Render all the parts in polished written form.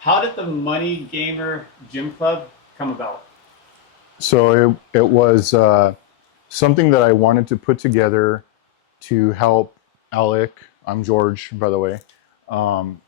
How did the Money Gamer Gym Club come about? So it was something that I wanted to put together to help Alec. I'm George, by the way. Um,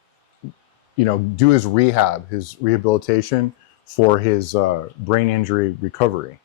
do his rehab, his rehabilitation for his brain injury recovery.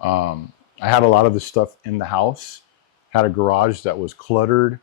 Um, I had a lot of this stuff in the house. Had a garage that was cluttered.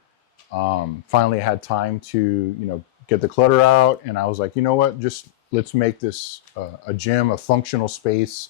Finally, I had time to get the clutter out, and I was like, you know what, just let's make this a gym, a functional space.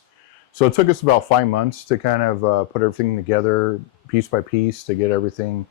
So it took us about 5 months to kind of put everything together piece by piece to get everything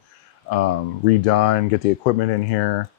redone, get the equipment in here.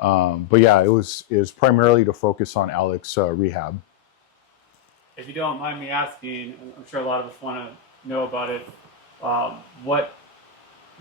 But yeah, it was primarily to focus on Alec's rehab. If you don't mind me asking, I'm sure a lot of us want to know about it. What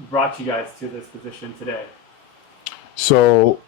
brought you guys to this position today? So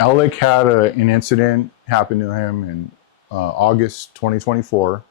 Alec had an incident happen to him in August 2024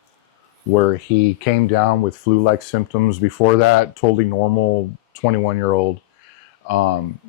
where he came down with flu-like symptoms. Before that, totally normal 21-year-old.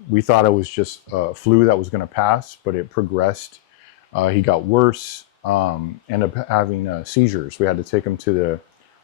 We thought it was just a flu that was going to pass, but it progressed. He got worse, ended up having seizures. We had to take him to the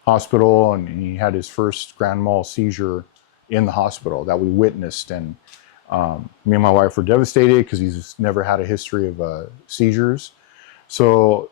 hospital, and he had his first grand mal seizure in the hospital that we witnessed. And me and my wife were devastated because he's never had a history of seizures. So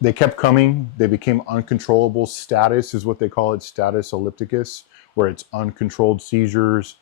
they kept coming. They became uncontrollable. Status is what they call it, status epilepticus, where it's uncontrolled seizures,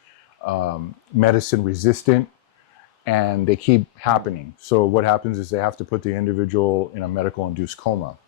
medicine resistant, and they keep happening. So what happens is they have to put the individual in a medical induced coma.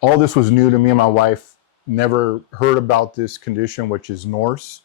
All this was new to me and my wife. Never heard about this condition, which is NORSE,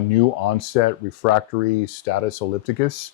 new onset refractory status epilepticus,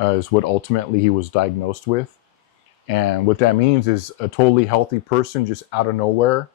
is what ultimately he was diagnosed with. And what that means is a totally healthy person just out of nowhere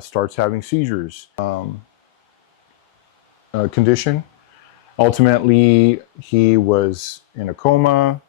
starts having seizures. Condition. Ultimately, he was in a coma.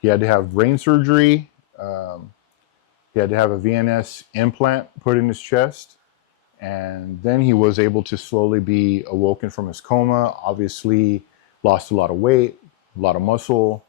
He had to have brain surgery. He had to have a VNS implant put in his chest. And then he was able to slowly be awoken from his coma. Obviously, lost a lot of weight, a lot of muscle.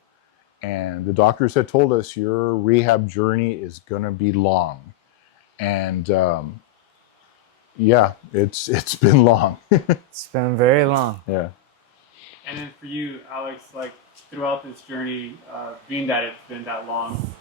And the doctors had told us your rehab journey is going to be long. And yeah, it's been long. It's been very long. Yeah. And then for you, Alex, like throughout this journey, being that it's been that long,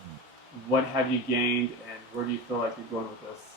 what have you gained, and where do you feel like you're going with this?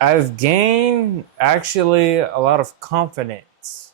I've gained actually a lot of confidence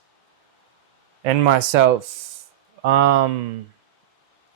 in myself. I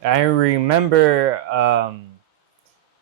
remember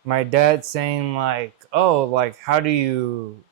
my dad saying like, "Oh, like how do you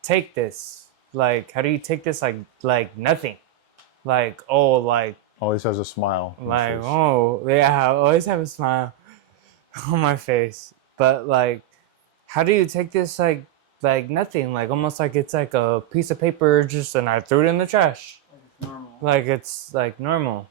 take this? Like how do you take this like nothing? Like oh like Always has a smile on his like face. oh yeah, I always have a smile on my face. But like how do you take this like nothing? Like almost like it's like a piece of paper just and I threw it in the trash. Like it's normal. Like it's like normal.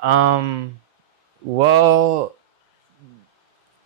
Um well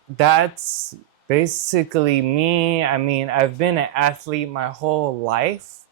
that's basically me. I mean, I've been an athlete my whole life.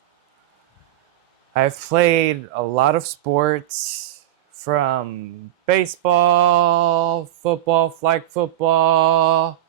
I've played a lot of sports from baseball, football, flag football,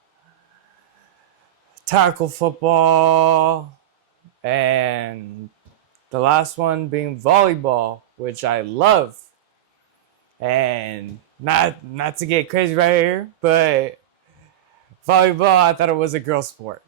tackle football, and the last one being volleyball, which I love. And not to get crazy right here, but volleyball, I thought it was a girl sport.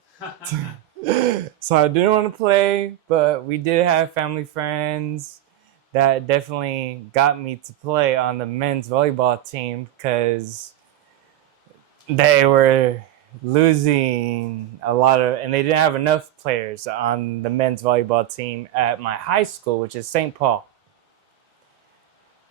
So I didn't want to play, but we did have family friends that definitely got me to play on the men's volleyball team because they were losing a lot of, and they didn't have enough players on the men's volleyball team at my high school, which is St. Paul.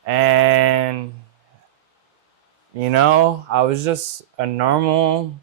And, you know, I was just a normal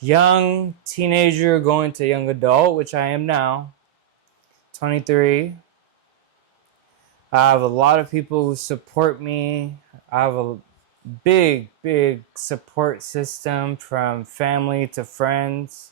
young teenager going to young adult, which I am now, 23. I have a lot of people who support me. I have a big support system from family to friends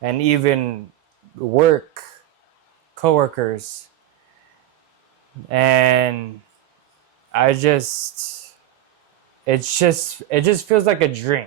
and even work coworkers. And it just feels like a dream.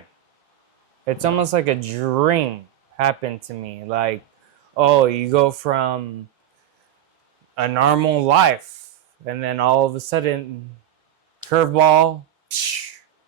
It's almost like a dream happened to me. Like, oh, you go from a normal life, and then all of a sudden, curveball.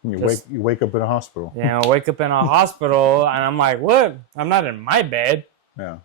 You wake up in a hospital. Wake up in a hospital, and I'm like, what? I'm not in my bed. Yeah.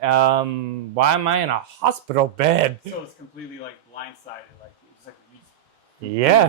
Why am I in a hospital bed? So it's completely like blindsided, like it's like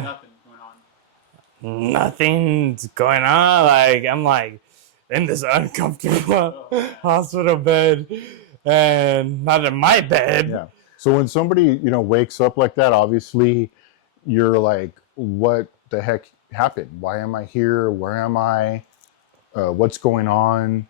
nothing going on. Nothing's going on. Like I'm like in this uncomfortable hospital bed, and not in my bed. Yeah. So when somebody wakes up like that, obviously you're like, what the heck happened? Why am I here? Where am I? What's going on?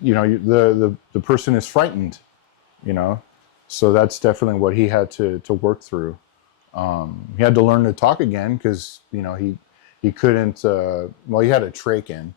The person is frightened, so that's definitely what he had to work through. He had to learn to talk again because he couldn't. He had a trach in,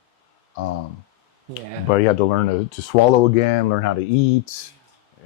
but he had to learn to swallow again, learn how to eat,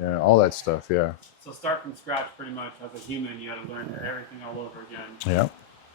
all that stuff. Yeah. So start from scratch, pretty much as a human. You got to learn everything all over again. Yeah.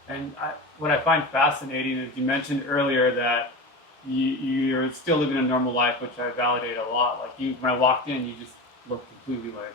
And what I find fascinating is you mentioned earlier that you're still living a normal life, which I validate a lot. Like when I walked in, you just looked completely like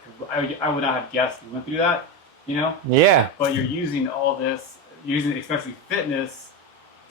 I would not have guessed you went through that, Yeah. But you're using all this, especially fitness,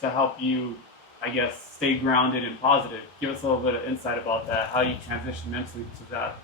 to help you, I guess, stay grounded and positive. Give us a little bit of insight about that. How you transition mentally to that.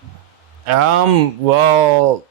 Well,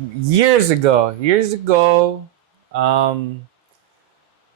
years ago,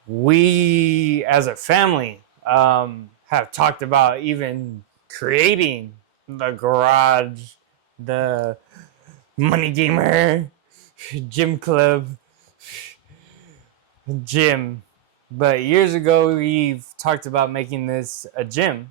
we as a family have talked about even creating the garage, the MoneyGamer Gym Club gym. But years ago, we've talked about making this a gym.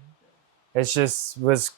It's just was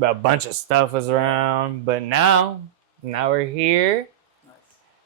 a bunch of stuff was around, but now we're here. Nice.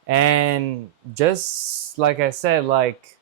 And just like I said, like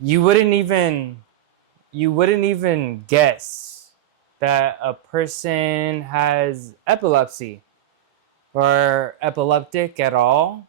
you wouldn't even guess that a person has epilepsy or epileptic at all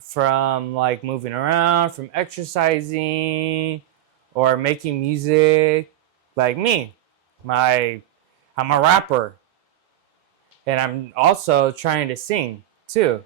from like moving around, from exercising or making music. Like me, I'm a rapper, and I'm also trying to sing too.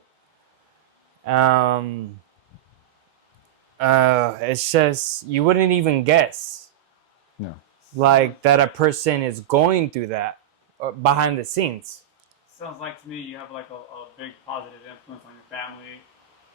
It's just you wouldn't even guess, No. like that a person is going through that behind the scenes. Sounds like to me you have like a big positive influence on your family,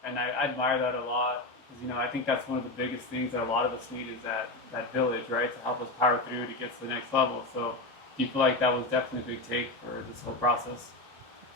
and I admire that a lot because I think that's one of the biggest things that a lot of us need is that village, right, to help us power through to get to the next level. So do you feel like that was definitely a big take for this whole process?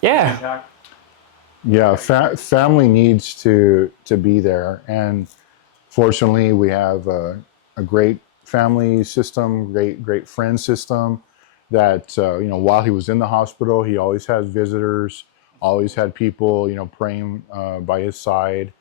Yeah. Yeah, family needs to be there, and fortunately, we have a great family system, great friend system. That while he was in the hospital, he always had visitors, always had people praying by his side,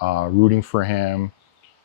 rooting for him,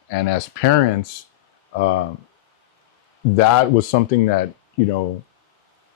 and as parents, that was something that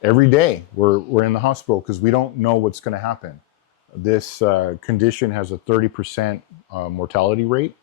every day we're in the hospital because we don't know what's going to happen. This condition has a 30% mortality rate.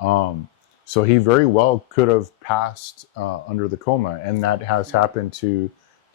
So he very well could have passed under the coma, and that has happened to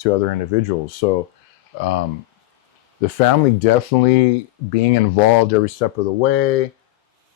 other individuals. So the family definitely being involved every step of the way,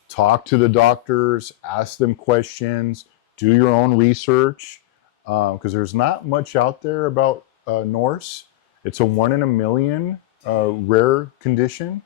talk to the doctors, ask them questions, do your own research, because there's not much out there about NORSE. It's a 1 in a million rare condition.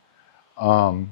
And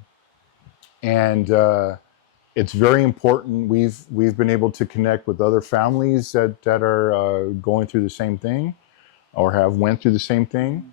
it's very important. We've been able to connect with other families that are going through the same thing or have went through the same thing.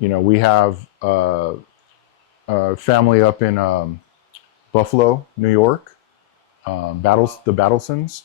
We have a family up in Buffalo, New York, the Battlesons.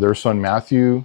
Their son Matthew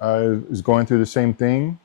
is going through the same thing.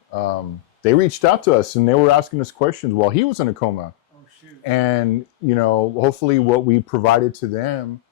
They reached out to us and they were asking us questions while he was in a coma. And hopefully what we provided to them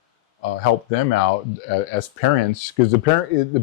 helped them out as parents, because the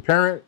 parent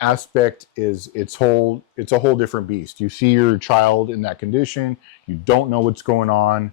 aspect is it's a whole different beast. You see your child in that condition, you don't know what's going on,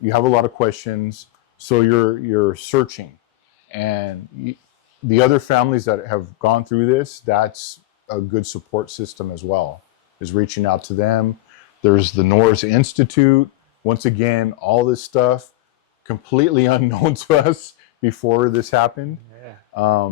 you have a lot of questions, so you're searching, and the other families that have gone through this, that's a good support system as well, is reaching out to them. There's the NORSE Institute. Once again, all this stuff completely unknown to us before this happened. Yeah.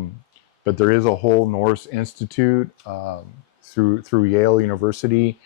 But there is a whole NORSE Institute through Yale University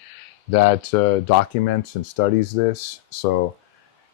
that documents and studies this. So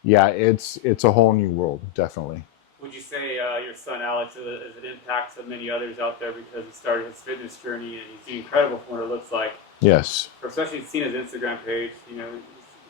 yeah, it's a whole new world, definitely. Would you say your son Alex is an impact to many others out there because he started his fitness journey and he's incredible from what it looks like? Yes. Especially seeing his Instagram page, you know,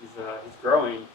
he's growing.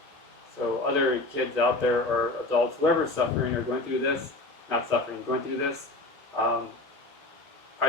So other kids out there or adults, whoever's suffering or going through this, not suffering, going through this, are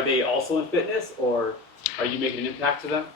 they also in fitness, or are you making an impact to them?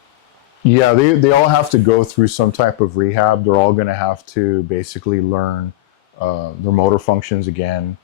Yeah, they all have to go through some type of rehab. They're all going to have to basically learn their motor functions again.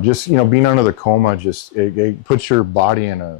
Just, you know, being under the coma, just it puts your body in a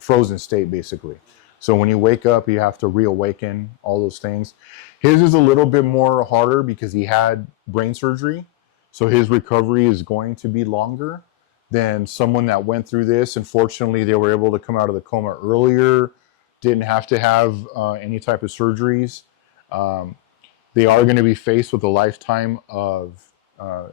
frozen state, basically. So when you wake up, you have to reawaken all those things. His is a little bit more harder because he had brain surgery. So his recovery is going to be longer than someone that went through this. And fortunately, they were able to come out of the coma earlier, didn't have to have any type of surgeries. They are going to be faced with a lifetime of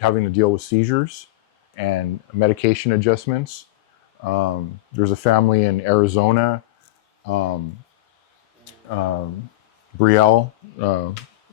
having to deal with seizures and medication adjustments. There's a family in Arizona, Brielle,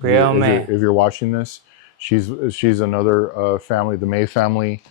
if you're watching this, she's another family, the May family,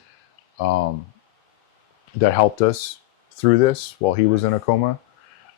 that helped us through this while he was in a coma.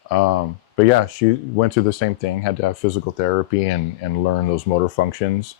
But yeah, she went through the same thing, had to have physical therapy and learn those motor functions.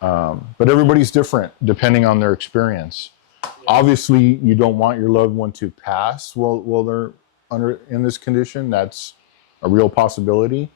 But everybody's different depending on their experience. Obviously, you don't want your loved one to pass while they're in this condition. That's a real possibility.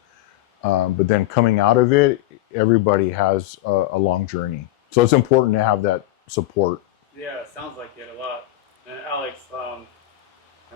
But then coming out of it, everybody has a long journey. So it's important to have that support. Yeah, it sounds like it a lot. And Alex, I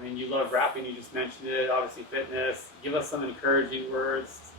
mean, you love rapping. You just mentioned it. Obviously, fitness. Give us some encouraging words.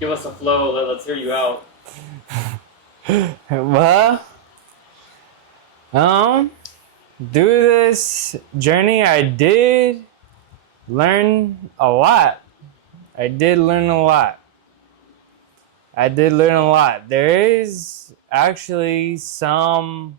Give us a flow. Let's hear you out. Well, through this journey, I did learn a lot. There is actually some,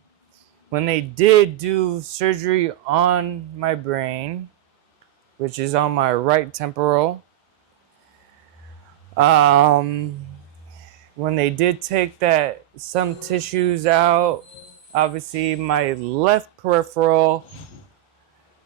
when they did do surgery on my brain, which is on my right temporal, when they did take some tissues out, obviously my left peripheral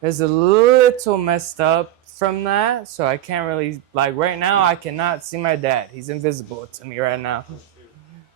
is a little messed up from that, so I can't really, like right now, I cannot see my dad. He's invisible to me right now,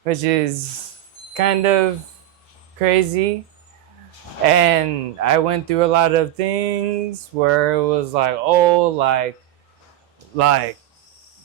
which is kind of crazy. And I went through a lot of things where it was like,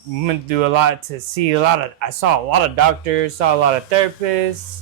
went through a lot to see I saw a lot of doctors, saw a lot of therapists.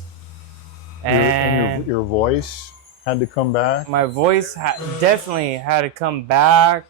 And your voice had to come back? My voice definitely had to come back.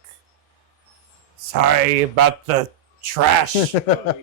Sorry about the trash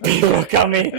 people coming.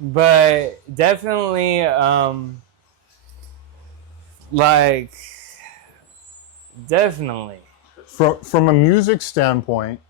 But definitely, definitely. From a music standpoint,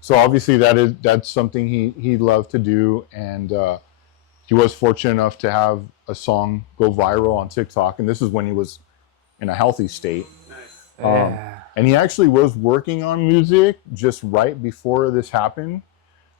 so obviously that's something he loved to do, and he was fortunate enough to have a song go viral on TikTok, and this is when he was in a healthy state. And he actually was working on music just right before this happened.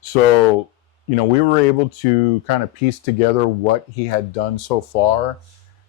So, you know, we were able to kind of piece together what he had done so far.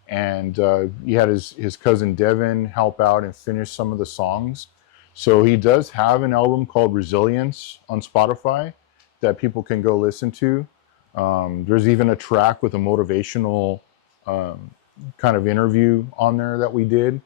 And he had his cousin Devin help out and finish some of the songs. So he does have an album called Resilience on Spotify that people can go listen to. There's even a track with a motivational kind of interview on there that we did.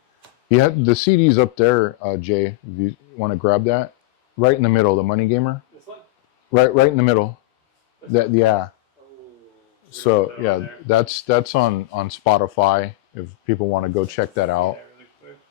He had the CD's up there, Jay, if you want to grab that. Right in the middle, the Money Gamer. This one? Right in the middle. Yeah. So yeah, that's on Spotify if people want to go check that out.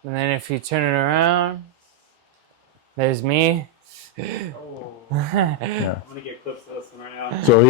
And then if you turn it around, there's me. Yeah. I'm gonna get clips of this one right So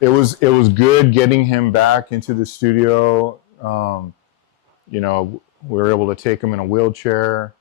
it was good getting him back into the studio. You know, we were able to take him in a wheelchair.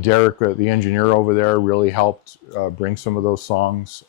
Derek, the engineer over there, really helped bring some of those songs.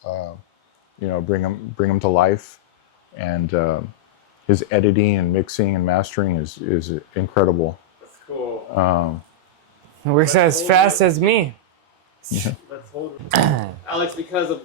You know, bring them to life, and his editing and mixing and mastering is incredible. That's cool. It works as fast as me. Yeah. Let's hold it. Alex, because of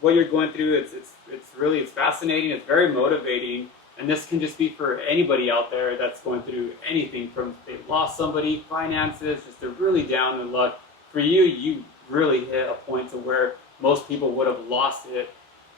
what you're going through, it's fascinating. It's very motivating, and this can just be for anybody out there that's going through anything from they lost somebody, finances, just they're really down in luck. For you, you really hit a point to where most people would have lost it.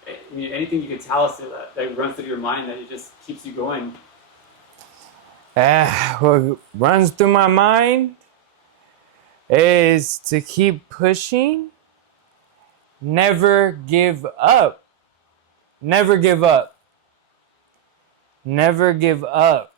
I mean, anything you could tell us that runs through your mind that it just keeps you going? What runs through my mind is to keep pushing. Never give up. Never give up. Never give up.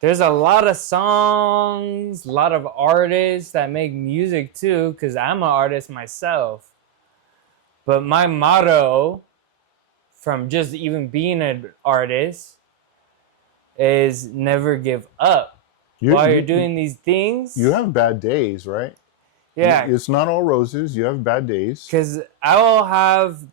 There's a lot of songs, a lot of artists that make music too, because I'm an artist myself. But my motto from just even being an artist is never give up. While you're doing these things. You have bad days, right? Yeah. It's not all roses. You have bad days. Because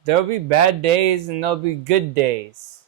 there'll be bad days and there'll be good days.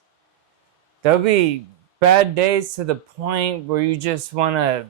There'll be bad days to the point where you just want to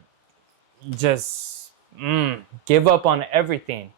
give up on everything.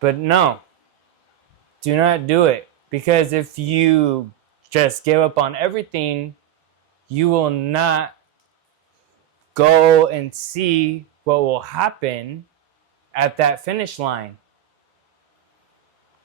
But no, do not do it. Because if you just give up on everything, you will not go and see what will happen at that finish line.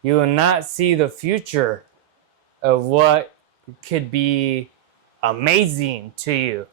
You will not see the future of what could be amazing to you,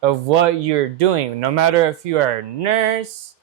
of what you're doing. No matter if you are a nurse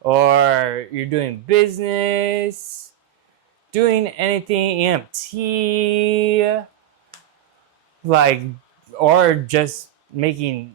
or you're doing business, doing anything, EMT, or just making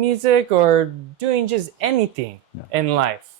music or doing just anything in life.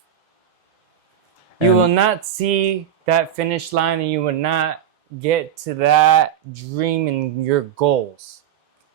You will not see that finish line, and you will not get to that dream and your goals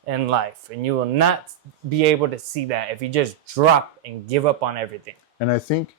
in life. And you will not be able to see that if you just drop and give up on everything. And I think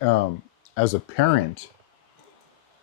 as a parent,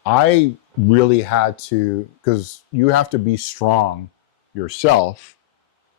I really had to, because you have to be strong yourself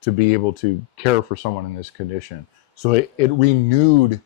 to be able to care for someone in this condition. So it renewed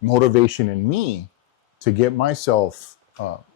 motivation in me to get myself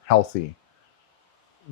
healthy,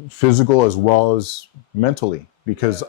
physical as well as mentally, because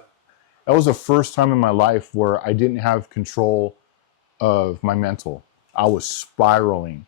that was the first time in my life where I didn't have control of my mental. I was spiraling.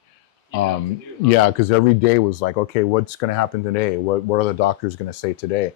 Yeah, because every day was like, okay, what's going to happen today? What are the doctors going to say today?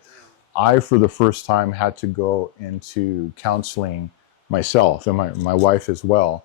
I, for the first time, had to go into counseling myself and my wife as well,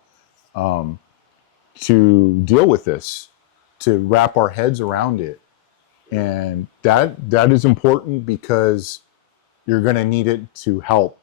to deal with this, to wrap our heads around it. And that is important because you're going to need it to help,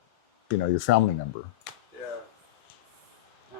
your family member. Yeah.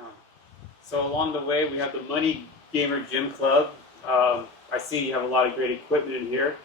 So along the way, we have the MoneyGamer Gym Club. I see you have a lot of great equipment in here.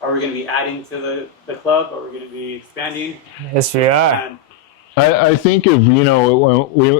Are we going to be adding to the club? Are we going to be expanding? Yes, we are. And I think if,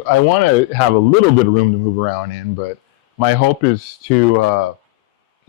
I want to have a little bit of room to move around in, but my hope is to,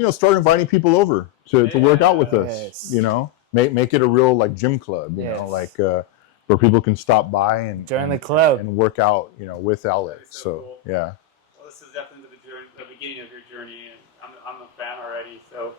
start inviting people over to work out with us, Yes. Make it a real gym club, where people can stop by and join the club and work out, with Alec. So cool. Yeah. Well, this is definitely the beginning of your journey, and I'm a fan already. So,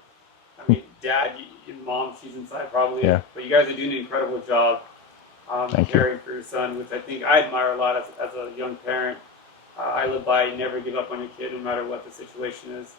I mean, Dad, your mom, she's inside probably, Yeah. But you guys are doing an incredible job caring for your son, which I think I admire a lot as a young parent. I live by never give up on your kid, no matter what the situation is.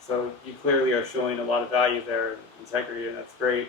So you clearly are showing a lot of value there, integrity, and that's great.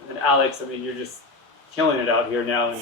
And then Alex, I mean, you're just killing it out here now, and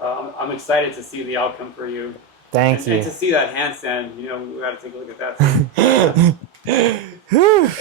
I'm excited to see the outcome for you. Thank you. And to see that handstand, we got to take a look at that too.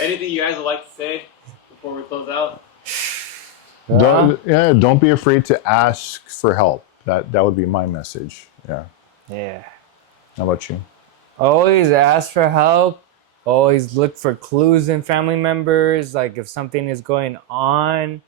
Anything you guys would like to say before we close out? Don't be afraid to ask for help. That would be my message. Yeah. Yeah. How about you? Always ask for help. Always look for clues in family members, like if something is going on.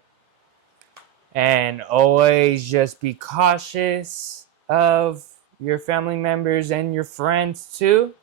And always just be cautious of your family members and your friends too.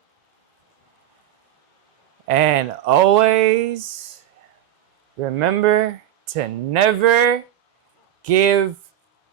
And always remember to never give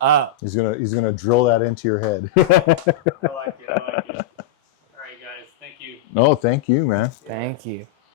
up. He's gonna drill that into your head. I like it. I like it. All right, guys. Thank you. No, thank you, man. Thank you.